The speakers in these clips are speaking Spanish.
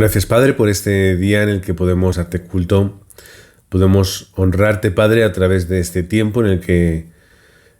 Gracias, Padre, por este día en el que podemos darte culto. Podemos honrarte, Padre, a través de este tiempo en el que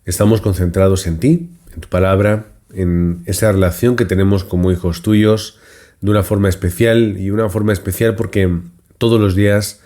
estamos concentrados en ti, en tu palabra, en esa relación que tenemos como hijos tuyos, de una forma especial, y una forma especial porque todos los días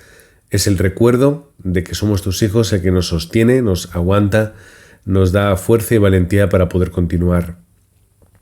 es el recuerdo de que somos tus hijos el que nos sostiene, nos aguanta, nos da fuerza y valentía para poder continuar.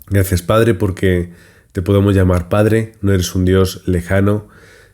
Gracias, Padre, porque te podemos llamar Padre. No eres un Dios lejano,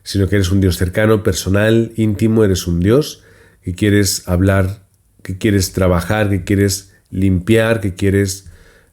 sino que eres un Dios cercano, personal, íntimo. Eres un Dios que quieres hablar, que quieres trabajar, que quieres limpiar, que quieres,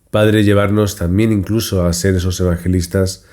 Padre, llevarnos también incluso a ser esos evangelistas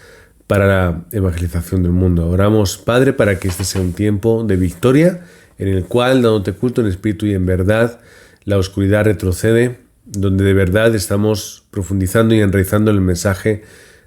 para la evangelización del mundo. Oramos, Padre, para que este sea un tiempo de victoria en el cual, dándote culto en espíritu y en verdad, la oscuridad retrocede, donde de verdad estamos profundizando y enraizando el mensaje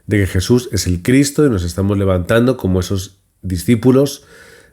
de que Jesús es el Cristo y nos estamos levantando como esos discípulos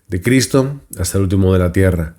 de Cristo hasta el último de la tierra.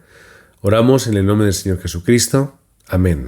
Oramos en el nombre del Señor Jesucristo. Amén.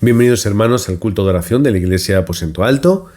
Bienvenidos, hermanos, al culto de oración de la Iglesia Aposento Alto.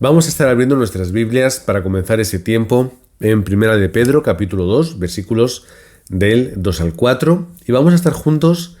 Vamos a estar abriendo nuestras Biblias para comenzar ese tiempo en Primera de Pedro, capítulo 2, versículos del 2 al 4. Y vamos a estar juntos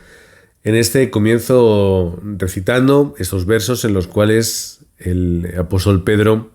en este comienzo recitando estos versos en los cuales el apóstol Pedro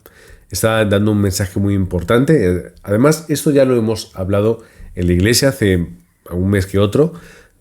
está dando un mensaje muy importante. Además, esto ya lo hemos hablado en la iglesia hace un mes que otro,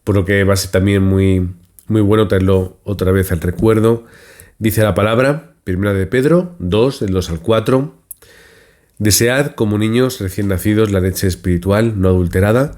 por lo que va a ser también muy bueno traerlo otra vez al recuerdo. Dice la palabra, Primera de Pedro 2, del 2 al 4. Desead como niños recién nacidos la leche espiritual no adulterada,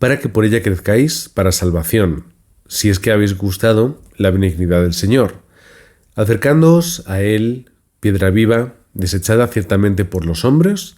para que por ella crezcáis para salvación, si es que habéis gustado la benignidad del Señor, acercándoos a Él, piedra viva, desechada ciertamente por los hombres,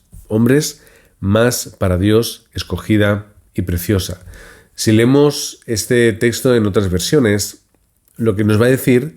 mas para Dios escogida y preciosa. Si leemos este texto en otras versiones, lo que nos va a decir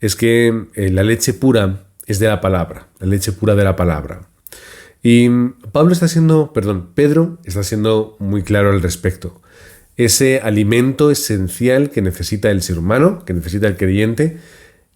es que la leche pura es de la palabra, la leche pura de la palabra. Y Pedro está siendo muy claro al respecto. Ese alimento esencial que necesita el ser humano, que necesita el creyente,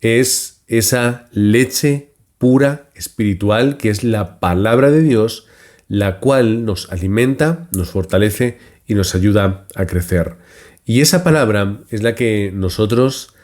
es esa leche pura espiritual que es la palabra de Dios, la cual nos alimenta, nos fortalece y nos ayuda a crecer. Y esa palabra es la que nosotros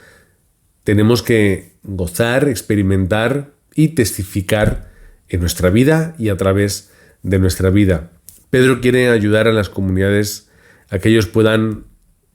tenemos que gozar, experimentar y testificar en nuestra vida y a través de nuestra vida. Pedro quiere ayudar a las comunidades a que ellos puedan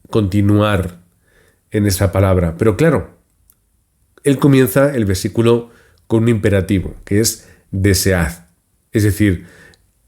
continuar en esa palabra. Pero claro, él comienza el versículo con un imperativo, que es desead. Es decir,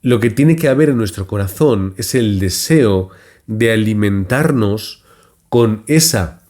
lo que tiene que haber en nuestro corazón es el deseo de alimentarnos con esa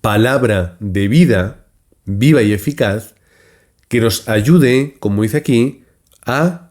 palabra de vida, viva y eficaz, que nos ayude, como dice aquí, a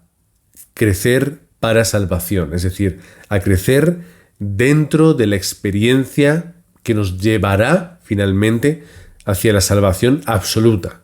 crecer para salvación. Es decir, a crecer dentro de la experiencia que nos llevará finalmente hacia la salvación absoluta,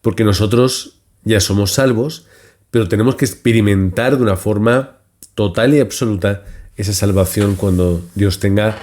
porque nosotros ya somos salvos, pero tenemos que experimentar de una forma total y absoluta esa salvación cuando Dios tenga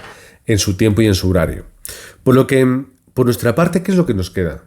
en su tiempo y en su horario. Por lo que, por nuestra parte, ¿qué es lo que nos queda?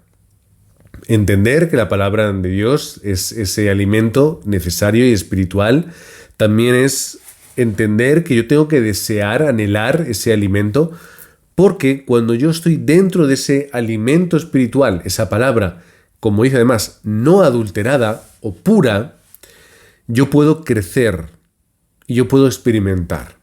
Entender que la palabra de Dios es ese alimento necesario y espiritual. También es entender que yo tengo que desear, anhelar ese alimento, porque cuando yo estoy dentro de ese alimento espiritual, esa palabra, como dice además, no adulterada o pura, yo puedo crecer y yo puedo experimentar.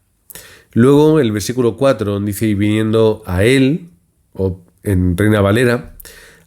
Luego el versículo 4 dice, y viniendo a Él, o en Reina Valera,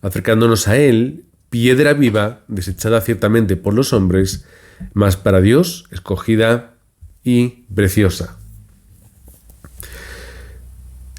acercándonos a Él, piedra viva, desechada ciertamente por los hombres, mas para Dios escogida y preciosa.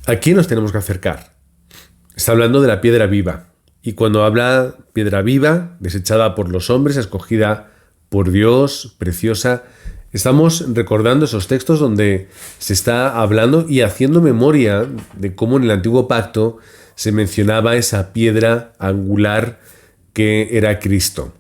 ¿A quién nos tenemos que acercar? Está hablando de la piedra viva. Y cuando habla piedra viva, desechada por los hombres, escogida por Dios, preciosa, estamos recordando esos textos donde se está hablando y haciendo memoria de cómo en el Antiguo Pacto se mencionaba esa piedra angular que era Cristo.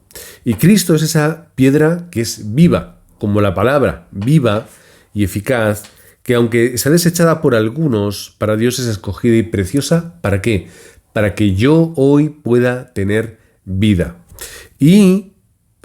Y Cristo es esa piedra que es viva, como la palabra, viva y eficaz, que aunque sea desechada por algunos, para Dios es escogida y preciosa. ¿Para qué? Para que yo hoy pueda tener vida. Y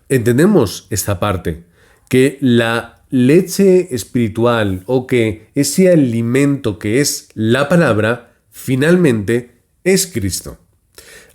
entendemos esta parte. que la leche espiritual o que ese alimento que es la palabra, finalmente es Cristo.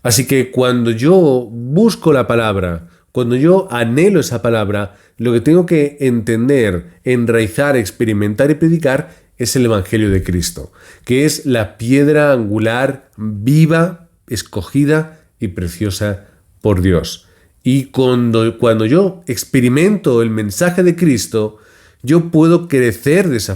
Así que cuando yo busco la palabra, cuando yo anhelo esa palabra, lo que tengo que entender, enraizar, experimentar y predicar es el Evangelio de Cristo, que es la piedra angular viva, escogida y preciosa por Dios. Y cuando yo experimento el mensaje de Cristo, yo puedo crecer de esa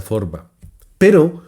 forma. Pero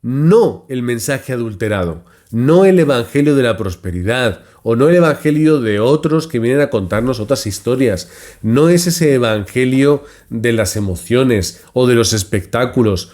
no el mensaje adulterado, no el evangelio de la prosperidad o no el evangelio de otros que vienen a contarnos otras historias. No es ese evangelio de las emociones o de los espectáculos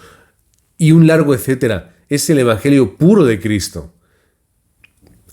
y un largo etcétera. Es el evangelio puro de Cristo.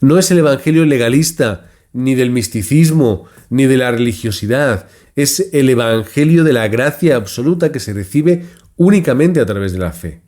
No es el evangelio legalista, ni del misticismo, ni de la religiosidad. Es el evangelio de la gracia absoluta que se recibe únicamente a través de la fe.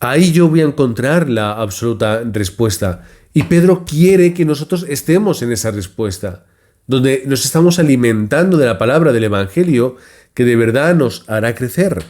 Ahí yo voy a encontrar la absoluta respuesta. Y Pedro quiere que nosotros estemos en esa respuesta, donde nos estamos alimentando de la palabra del evangelio que de verdad nos hará crecer.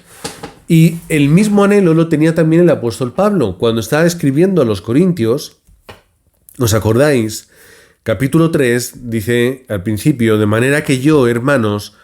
Y el mismo anhelo lo tenía también el apóstol Pablo. Cuando estaba escribiendo a los Corintios, ¿os acordáis? Capítulo 3 dice al principio: de manera que yo, hermanos,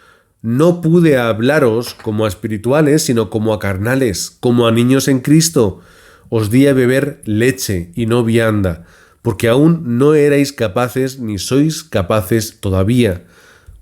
no pude hablaros como a espirituales, sino como a carnales, como a niños en Cristo. Os di a beber leche y no vianda, porque aún no erais capaces ni sois capaces todavía,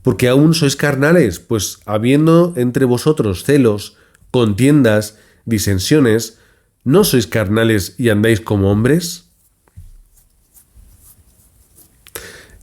porque aún sois carnales, pues habiendo entre vosotros celos, contiendas, disensiones, ¿no sois carnales y andáis como hombres?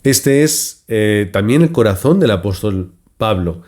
Este es también el corazón del apóstol Pablo.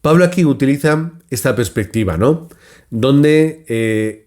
Pablo aquí utiliza esta perspectiva, ¿no? Donde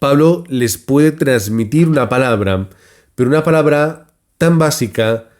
Pablo les puede transmitir una palabra, pero una palabra tan básica,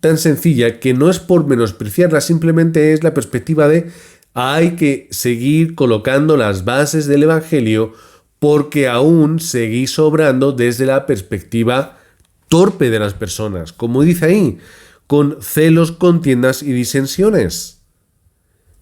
tan sencilla, que no es por menospreciarla, simplemente es la perspectiva de hay que seguir colocando las bases del Evangelio porque aún seguís obrando desde la perspectiva torpe de las personas, como dice ahí, con celos, contiendas y disensiones.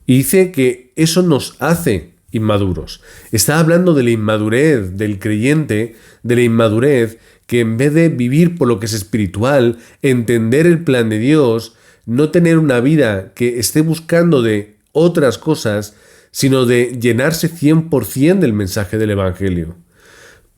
Y dice que eso nos hace inmaduros. Está hablando de la inmadurez del creyente, de la inmadurez que en vez de vivir por lo que es espiritual, entender el plan de Dios, no tener una vida que esté buscando de otras cosas, sino de llenarse 100% del mensaje del Evangelio.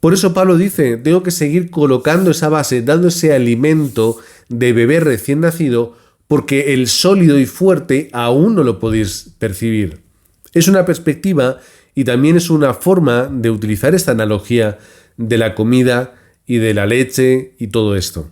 Por eso Pablo dice, tengo que seguir colocando esa base, dando ese alimento de bebé recién nacido, porque el sólido y fuerte aún no lo podéis percibir. Es una perspectiva y también es una forma de utilizar esta analogía de la comida y de la leche y todo esto.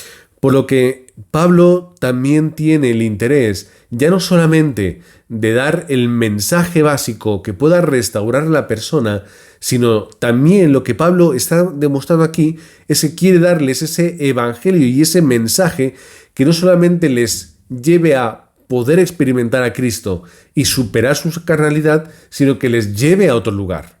Por lo que Pablo también tiene el interés ya no solamente de dar el mensaje básico que pueda restaurar a la persona, sino también lo que Pablo está demostrando aquí es que quiere darles ese evangelio y ese mensaje que no solamente les lleve a poder experimentar a Cristo y superar su carnalidad, sino que les lleve a otro lugar.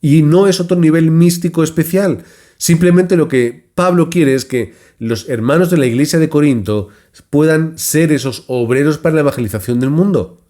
Y no es otro nivel místico especial. Simplemente lo que Pablo quiere es que los hermanos de la iglesia de Corinto puedan ser esos obreros para la evangelización del mundo.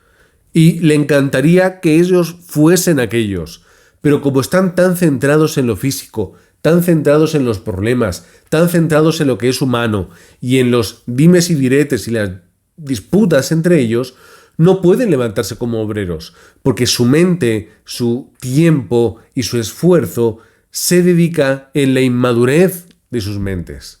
Y le encantaría que ellos fuesen aquellos. Pero como están tan centrados en lo físico, tan centrados en los problemas, tan centrados en lo que es humano y en los dimes y diretes y las disputas entre ellos, no pueden levantarse como obreros, porque su mente, su tiempo y su esfuerzo se dedica en la inmadurez de sus mentes.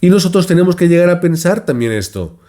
Y nosotros tenemos que llegar a pensar también esto.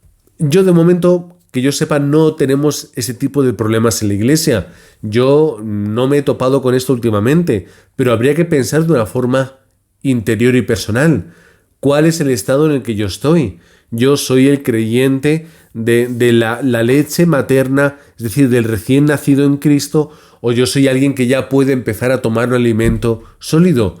Yo de momento, que yo sepa, no tenemos ese tipo de problemas en la iglesia. Yo no me he topado con esto últimamente, pero habría que pensar de una forma interior y personal. ¿Cuál es el estado en el que yo estoy? Yo soy el creyente de la leche materna, es decir, del recién nacido en Cristo, o yo soy alguien que ya puede empezar a tomar un alimento sólido.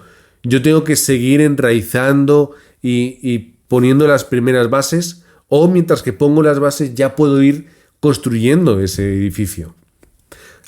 Yo tengo que seguir enraizando y poniendo las primeras bases, o mientras que pongo las bases ya puedo ir construyendo ese edificio.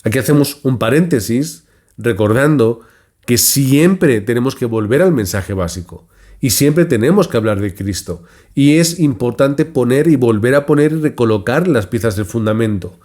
Aquí hacemos un paréntesis recordando que siempre tenemos que volver al mensaje básico y siempre tenemos que hablar de Cristo y es importante poner y volver a poner y recolocar las piezas del fundamento.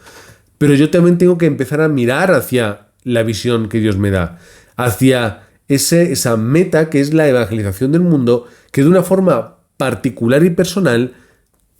pero yo también tengo que empezar a mirar hacia la visión que Dios me da, hacia esa meta que es la evangelización del mundo, que de una forma particular y personal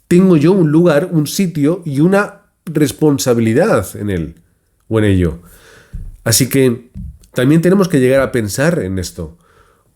tengo yo un lugar, un sitio y una responsabilidad en él o en ello. Así que también tenemos que llegar a pensar en esto.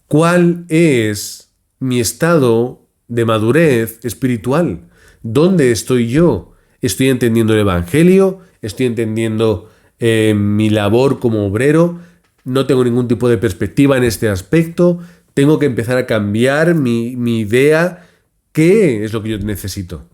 ¿Cuál es mi estado de madurez espiritual? ¿Dónde estoy yo? ¿Estoy entendiendo el Evangelio? ¿Estoy entendiendo mi labor como obrero? ¿No tengo ningún tipo de perspectiva en este aspecto? ¿Tengo que empezar a cambiar mi idea? ¿Qué es lo que yo necesito?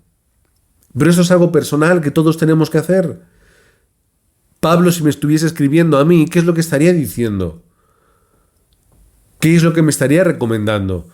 Pero eso es algo personal que todos tenemos que hacer. Pablo, si me estuviese escribiendo a mí, ¿qué es lo que estaría diciendo? ¿Qué es lo que me estaría recomendando?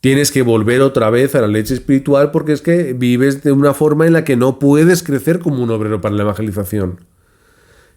Tienes que volver otra vez a la leche espiritual porque es que vives de una forma en la que no puedes crecer como un obrero para la evangelización.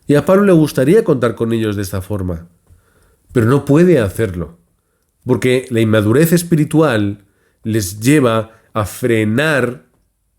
Y a Pablo le gustaría contar con ellos de esta forma, pero no puede hacerlo, porque la inmadurez espiritual les lleva a frenar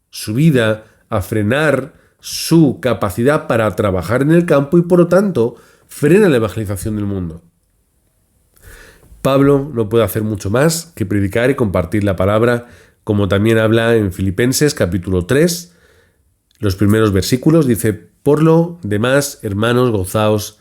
su vida, a frenar su capacidad para trabajar en el campo y por lo tanto frena la evangelización del mundo. Pablo no puede hacer mucho más que predicar y compartir la palabra, como también habla en Filipenses capítulo 3, los primeros versículos, dice: por lo demás, hermanos, gozaos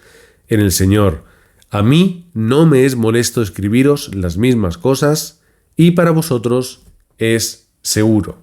en el Señor. A mí no me es molesto escribiros las mismas cosas y para vosotros es seguro.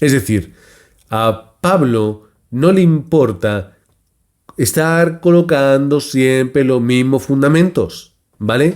Es decir, a Pablo no le importa estar colocando siempre los mismos fundamentos, ¿vale?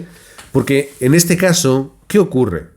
Porque en este caso, ¿qué ocurre?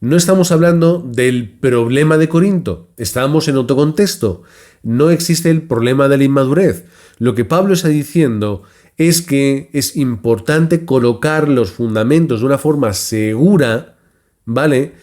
No estamos hablando del problema de Corinto, estamos en otro contexto. No existe el problema de la inmadurez. Lo que Pablo está diciendo es que es importante colocar los fundamentos de una forma segura, ¿vale?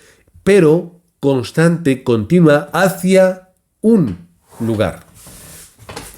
Pero constante, continua, hacia un lugar.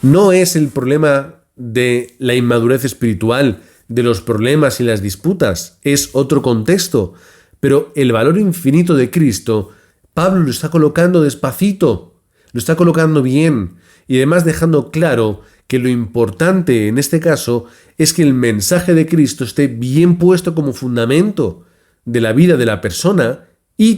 No es el problema de la inmadurez espiritual, de los problemas y las disputas, es otro contexto, pero el valor infinito de Cristo, Pablo lo está colocando despacito, lo está colocando bien y además dejando claro que lo importante en este caso es que el mensaje de Cristo esté bien puesto como fundamento de la vida de la persona y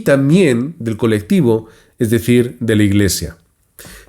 también del colectivo, es decir, de la iglesia.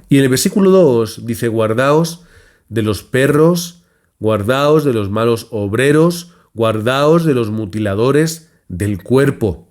Y en el versículo 2 dice: guardaos de los perros, guardaos de los malos obreros, guardaos de los mutiladores del cuerpo.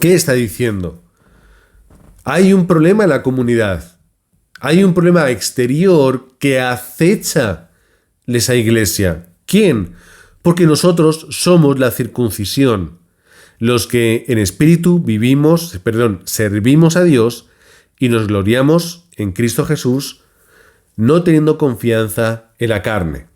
¿Qué está diciendo? Hay un problema en la comunidad. Hay un problema exterior que acecha esa iglesia. ¿Quién? Porque nosotros somos la circuncisión, los que en espíritu servimos a Dios y nos gloriamos en Cristo Jesús, no teniendo confianza en la carne.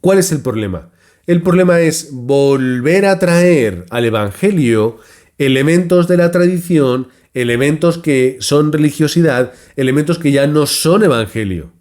¿Cuál es el problema? El problema es volver a traer al Evangelio elementos de la tradición, elementos que son religiosidad, elementos que ya no son Evangelio.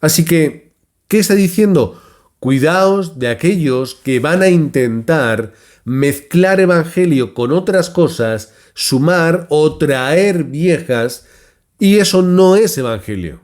Así que, ¿qué está diciendo? Cuidaos de aquellos que van a intentar mezclar Evangelio con otras cosas, sumar o traer viejas, y eso no es Evangelio.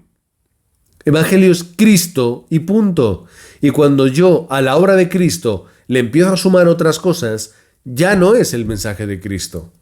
Evangelio es Cristo y punto. Y cuando yo a la obra de Cristo le empiezo a sumar otras cosas, ya no es el mensaje de Cristo.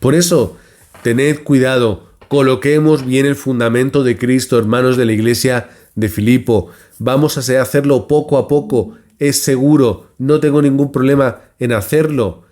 Por eso, tened cuidado, coloquemos bien el fundamento de Cristo, hermanos de la iglesia de Filipo. Vamos a hacerlo poco a poco, es seguro, no tengo ningún problema en hacerlo.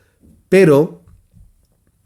Pero,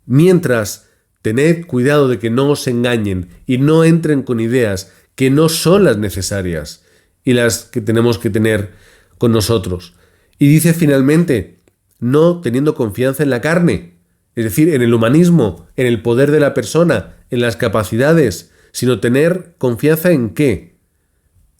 mientras, tened cuidado de que no os engañen y no entren con ideas que no son las necesarias y las que tenemos que tener con nosotros. Y dice finalmente, no teniendo confianza en la carne, es decir, en el humanismo, en el poder de la persona, en las capacidades, sino tener confianza en ¿qué?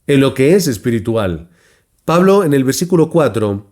En lo que es espiritual. Pablo, en el versículo 4,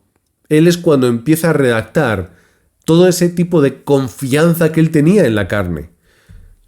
él es cuando empieza a redactar todo ese tipo de confianza que él tenía en la carne.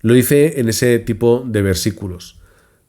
Lo dice en ese tipo de versículos.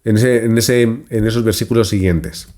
En esos versículos siguientes.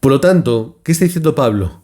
Por lo tanto, ¿qué está diciendo Pablo?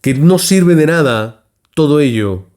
Que no sirve de nada todo ello,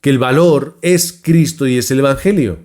que el valor es Cristo y es el Evangelio.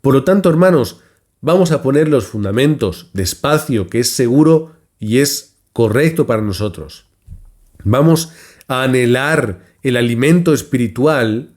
Por lo tanto, hermanos, Vamos a poner los fundamentos de espacio que es seguro y es correcto para nosotros. Vamos a anhelar el alimento espiritual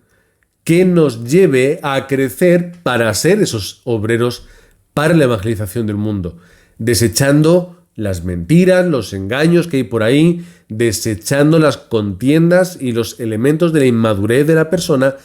que nos lleve a crecer para ser esos obreros para la evangelización del mundo, desechando las mentiras, los engaños que hay por ahí, desechando las contiendas y los elementos de la inmadurez de la persona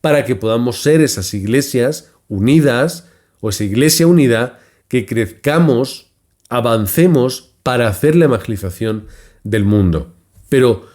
para que podamos ser esas iglesias unidas o esa iglesia unida que crezcamos, avancemos para hacer la evangelización del mundo. Pero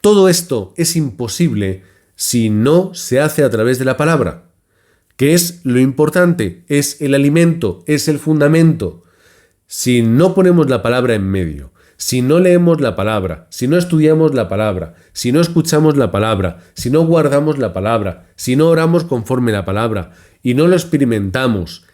todo esto es imposible si no se hace a través de la palabra, que es lo importante, es el alimento, es el fundamento. Si no ponemos la palabra en medio, si no leemos la palabra, si no estudiamos la palabra, si no escuchamos la palabra, si no guardamos la palabra, si no oramos conforme la palabra y no lo experimentamos,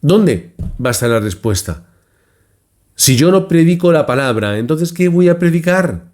¿dónde va a estar la respuesta? Si yo no predico la palabra, entonces ¿qué voy a predicar?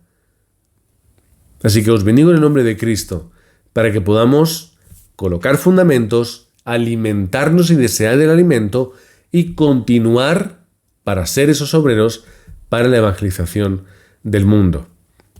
Así que os bendigo en el nombre de Cristo para que podamos colocar fundamentos, alimentarnos y desear el alimento y continuar para ser esos obreros para la evangelización del mundo.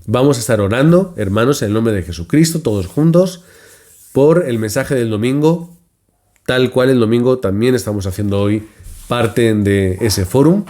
Vamos a estar orando, hermanos, en el nombre de Jesucristo, todos juntos, por el mensaje del domingo, tal cual el domingo también estamos haciendo hoy parte de ese fórum,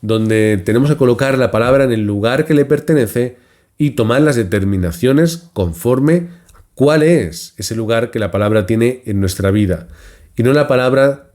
donde tenemos que colocar la palabra en el lugar que le pertenece y tomar las determinaciones conforme a cuál es ese lugar que la palabra tiene en nuestra vida. Y no la palabra,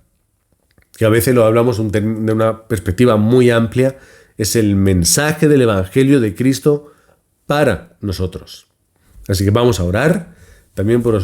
que a veces lo hablamos de una perspectiva muy amplia, es el mensaje del Evangelio de Cristo para nosotros. Así que vamos a orar también por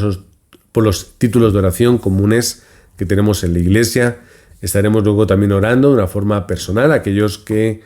los títulos de oración comunes que tenemos en la iglesia. Estaremos luego también orando de una forma personal, aquellos que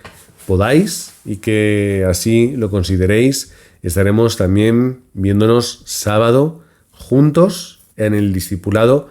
podáis y que así lo consideréis. Estaremos también viéndonos sábado juntos en el discipulado.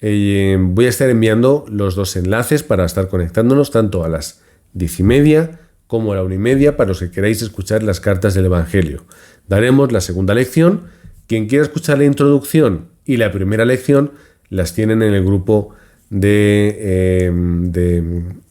Voy a estar enviando los dos enlaces para estar conectándonos tanto a las 10:30 como a la 1:30 para los que queráis escuchar las cartas del Evangelio. Daremos la segunda lección. Quien quiera escuchar la introducción y la primera lección las tienen en el grupo de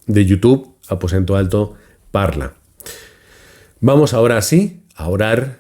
YouTube Aposento Alto Parla. Vamos ahora sí a orar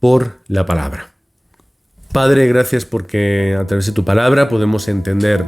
por la palabra. Padre, gracias porque a través de tu palabra podemos entender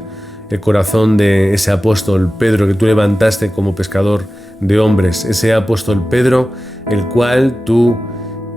el corazón de ese apóstol Pedro que tú levantaste como pescador de hombres, ese apóstol Pedro, el cual tú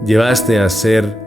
llevaste a ser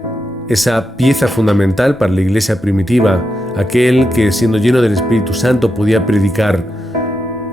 esa pieza fundamental para la iglesia primitiva, aquel que siendo lleno del Espíritu Santo podía predicar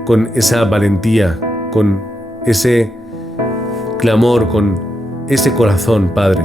con esa valentía, con ese clamor, con ese corazón, Padre.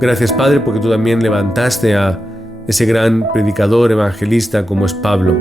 Gracias, Padre, porque tú también levantaste a ese gran predicador evangelista como es Pablo,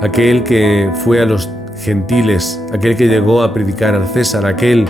aquel que fue a los gentiles, aquel que llegó a predicar al César, aquel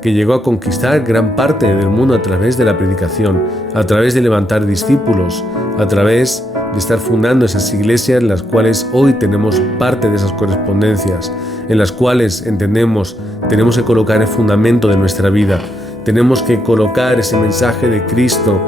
que llegó a conquistar gran parte del mundo a través de la predicación, a través de levantar discípulos, a través de estar fundando esas iglesias en las cuales hoy tenemos parte de esas correspondencias, en las cuales entendemos tenemos que colocar el fundamento de nuestra vida, tenemos que colocar ese mensaje de Cristo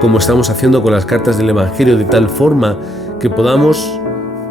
como estamos haciendo con las cartas del Evangelio, de tal forma que podamos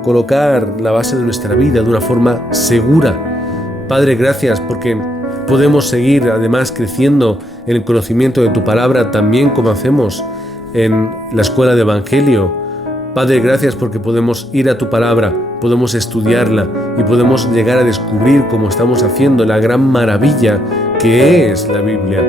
colocar la base de nuestra vida de una forma segura. Padre, gracias porque podemos seguir además creciendo en el conocimiento de tu palabra también como hacemos en la escuela de Evangelio. Padre, gracias porque podemos ir a tu palabra, podemos estudiarla y podemos llegar a descubrir, como estamos haciendo, la gran maravilla que es la Biblia.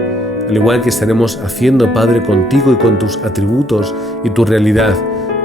Al igual que estaremos haciendo, Padre, contigo y con tus atributos y tu realidad.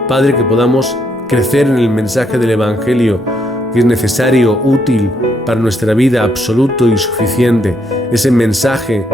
Padre, que podamos crecer en el mensaje del Evangelio, que es necesario, útil para nuestra vida, absoluto y suficiente. Ese mensaje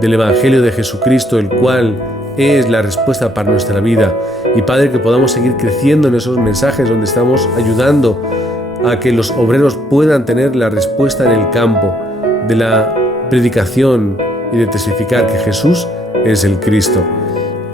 del Evangelio de Jesucristo, el cual es la respuesta para nuestra vida. Y Padre, que podamos seguir creciendo en esos mensajes donde estamos ayudando a que los obreros puedan tener la respuesta en el campo de la predicación y de testificar que Jesús es el Cristo.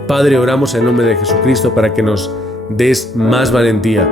Padre, oramos en el nombre de Jesucristo para que nos des más valentía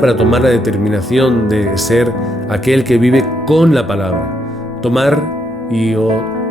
para tomar la determinación de ser aquel que vive con la palabra, tomar y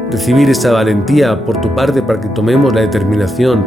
recibir esa valentía por tu parte para que tomemos la determinación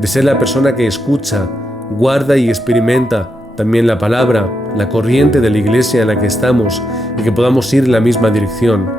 de ser la persona que escucha, guarda y experimenta también la palabra la corriente de la iglesia en la que estamos y que podamos ir en la misma dirección.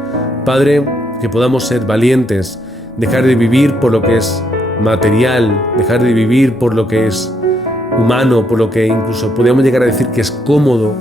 Padre, que podamos ser valientes, dejar de vivir por lo que es material, dejar de vivir por lo que es humano, por lo que incluso podríamos llegar a decir que es cómodo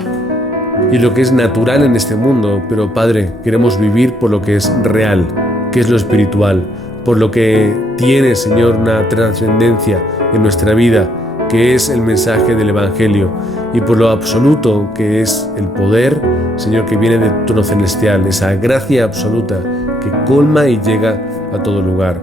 y lo que es natural en este mundo. Pero Padre, queremos vivir por lo que es real, que es lo espiritual, por lo que tiene, Señor, una trascendencia en nuestra vida, que es el mensaje del Evangelio, y por lo absoluto que es el poder, Señor, que viene del trono celestial, esa gracia absoluta que colma y llega a todo lugar.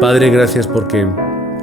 Padre, gracias porque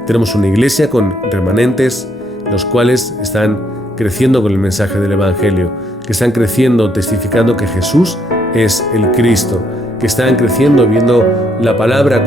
tenemos una iglesia con remanentes, los cuales están creciendo con el mensaje del Evangelio, que están creciendo testificando que Jesús es el Cristo, que están creciendo viendo la palabra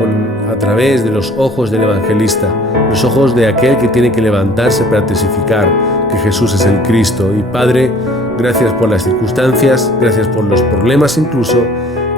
a través de los ojos del evangelista, los ojos de aquel que tiene que levantarse para testificar que Jesús es el Cristo. Y Padre, gracias por las circunstancias, gracias por los problemas incluso,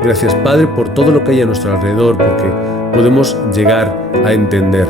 gracias Padre por todo lo que hay a nuestro alrededor, porque podemos llegar a entender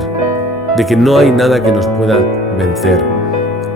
de que no hay nada que nos pueda vencer.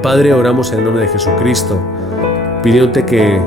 Padre, oramos en el nombre de Jesucristo, pidiéndote que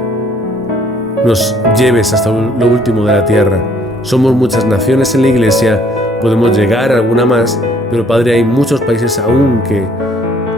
nos lleves hasta lo último de la tierra. Somos muchas naciones en la iglesia, podemos llegar a alguna más, pero Padre, hay muchos países aún que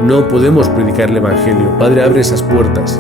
no podemos predicar el Evangelio. Padre, abre esas puertas,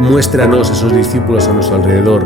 muéstranos esos discípulos a nuestro alrededor,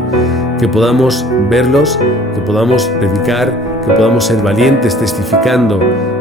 que podamos verlos, que podamos predicar, que podamos ser valientes testificando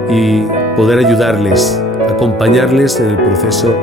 y poder ayudarles, acompañarles en el proceso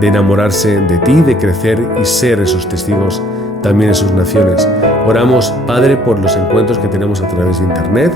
de enamorarse de ti, de crecer y ser esos testigos también en sus naciones. Oramos, Padre, por los encuentros que tenemos a través de Internet,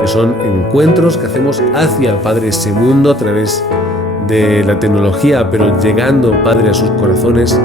que son encuentros que hacemos hacia, Padre, ese mundo a través de la tecnología, pero llegando, Padre, a sus corazones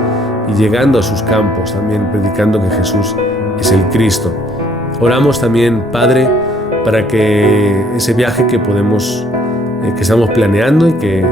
y llegando a sus campos, también predicando que Jesús es el Cristo. Oramos también, Padre, para que ese viaje que estamos planeando y que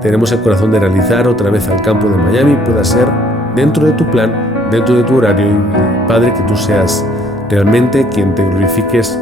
tenemos el corazón de realizar otra vez al campo de Miami pueda ser dentro de tu plan, dentro de tu horario, y Padre, que tú seas realmente quien te glorifiques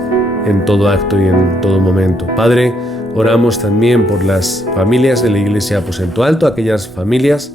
en todo acto y en todo momento. Padre, oramos también por las familias de la Iglesia Aposento Alto, aquellas familias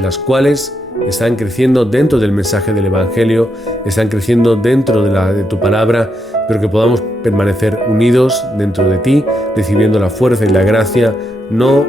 las cuales están creciendo dentro del mensaje del Evangelio, están creciendo dentro de tu palabra, pero que podamos permanecer unidos dentro de ti, recibiendo la fuerza y la gracia, no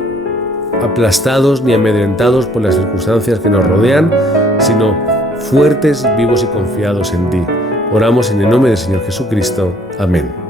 aplastados ni amedrentados por las circunstancias que nos rodean, sino fuertes, vivos y confiados en ti. Oramos en el nombre del Señor Jesucristo. Amén.